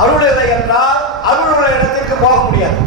அருள் இல்லை என்றால் அருள் உள்ள இடத்திற்கு போக முடியாது.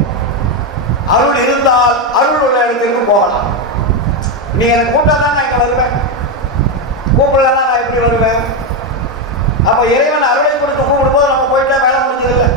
அருள் இருந்தால் அருள் உள்ள இடத்திற்கு போகலாம். நீ எனக்கு கூப்பிட்டா நான் இங்க வருவேன், கூப்பிடலன்னா நான் எப்படி வருவேன்? அப்ப இறைவன் அருளை கொடுத்து கூப்பிடும் போது நம்ம போயிட்டா வேலை முடிஞ்சது இல்லை.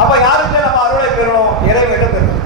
அப்ப யாருக்கு நம்ம அருளை பெறணும்? இறைவனிடம் பெறணும்.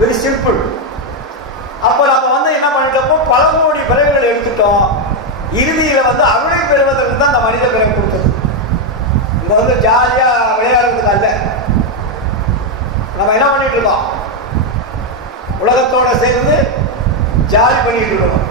Very simple. அப்ப நம்ம என்ன பண்ணிட்டோம், பல கோடி பிறகுகள் எடுத்துட்டோம். இறுதியில அருளை பெறுவதற்கு தான் அந்த மனித பிறகு கொடுத்தது. இங்க ஜாலியா விளையாடுறதுக்கு அல்ல. நம்ம என்ன பண்ணிட்டு இருக்கோம்? உலகத்தோட சேர்ந்து ஜாலி பண்ணிட்டு இருக்கோம்.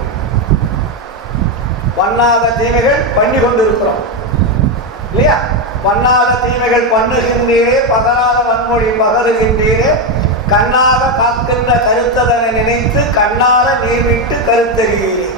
பண்ணாத தீமைகள் பண்ணி கொண்டு இருக்கிறோம் இல்லையா? பண்ணாத தீமைகள் பண்ணுகின்றீரே, பதறாத வன்மொழி பகருகின்றீரே, கண்ணாக காக்கின்ற கருத்ததனை நினைத்து கண்ணார நீர்விட்டு கருத்தறியீரே,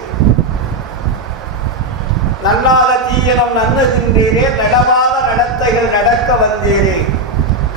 நன்னாத தீயனம் நன்னுகின்றீரே, நடவாத நடத்தைகள் நடக்க வந்தீரே,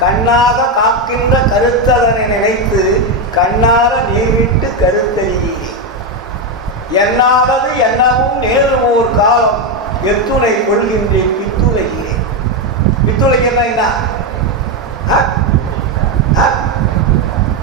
கண்ணாக காக்கின்ற கருத்ததனை நினைத்து கண்ணார நீர்விட்டு கருத்தறியீரே, என்னாவது என்னவும் நேரும் ஓர் காலம் எத்துணை கொள்கின்றேன் பித்துளையே. பித்துளைக்கு என்ன?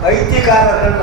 வைத்தியக்காரர்கள்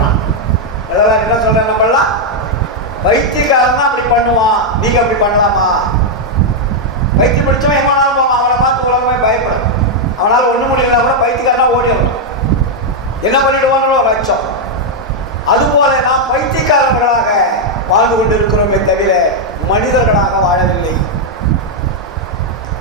என்ன சொல்ற? நம்மளாம் வைத்தியக்காரன் தான் அப்படி பண்ணுவான், நீங்க அப்படி பண்ணலாமா? வைத்தியம் பிடிச்சவன் எவனாலும் போவான், அவனை பார்த்து உலகமே பயப்படும். அவனால ஒண்ணு முடியல கூட பைத்தியக்காரனா ஓடிடணும். என்ன பண்ணிடுவாங்களோ லட்சம். அதுபோல நாம் பைத்தியக்காரர்களாக வாழ்ந்து கொண்டிருக்கிறோமே தவிர மனிதர்களாக வாழவில்லை.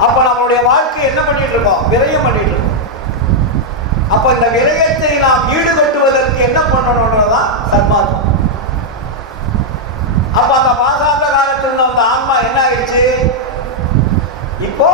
அப்ப நம்மளுடைய வாழ்க்கை என்ன பண்ணிட்டு இருக்கோம்? விரயம் பண்ணிட்டு இருக்கோம். அப்ப இந்த விரயத்தை நாம் ஈடுகட்டுவதற்கு என்ன பண்ணணும்ன்றதுதான் சன்மார்க்கம். அப்ப அந்த பாசாந்த காலத்தில் அந்த ஆன்மா என்ன ஆயிடுச்சு? இப்போ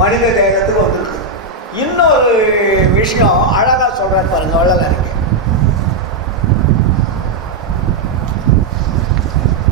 மனித தேகத்துக்கு வந்திருக்கு. இன்னொரு விஷயம் அழகா சொல்ற பாருங்க, வள்ளலாருக்கு.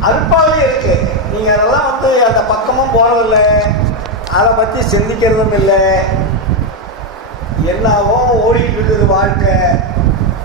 அற்பாவே இருக்கு. நீங்க அதெல்லாம் அந்த பக்கமும் போறதில்லை, அதை பத்தி சிந்திக்கிறதும் இல்லை. என்னவோ ஓடிட்டு இருக்குது வாழ்க்கை.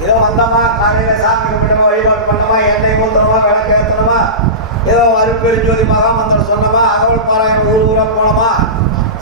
ஏதோ வந்தோமா, காலையில சாமி கும்பிட்டோமா, வழிபாடு பண்ணோமா, எண்ணெய் ஊத்துறோமா, விளக்கு ஏற்றணுமா, ஏதோ அருப்பெருஞ்சோதி மகாமந்திரம் சொன்னோமா, அகவல் பாராயணம் ஊர் ஊரா போனோமா,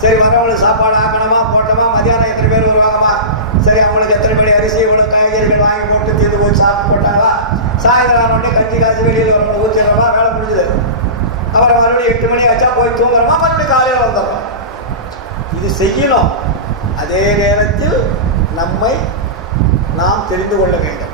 சரி வரவங்களுக்கு சாப்பாடு ஆக்கணுமா, போட்டோமா, மதியானம் எத்தனை பேர் வருவாங்கம்மா, சரி அவங்களுக்கு எத்தனை மணி அரிசி இவ்வளவு காய்கறிகள் வாங்கி போட்டு தீர்ந்து போய் சாப்பிட்டு போட்டாங்களா, சாயந்தரம் உடனே கஞ்சி காசு வெளியில் வரவங்க ஊற்றிடுறோமா, வேலை முடிஞ்சது. அப்புறம் மறுபடியும் 8 மணி ஆச்சா போய் தூங்குறோமா, மறுபடியும் காலையில் வந்துடுறோம். இது செய்யணும். அதே நேரத்தில் நம்மை நாம் தெரிந்து கொள்ள வேண்டும்.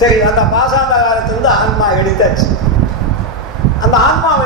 சரி, அந்த பாசாந்த காலத்திலிருந்து ஆன்மா எடுத்தாச்சு. அந்த ஆன்மாவை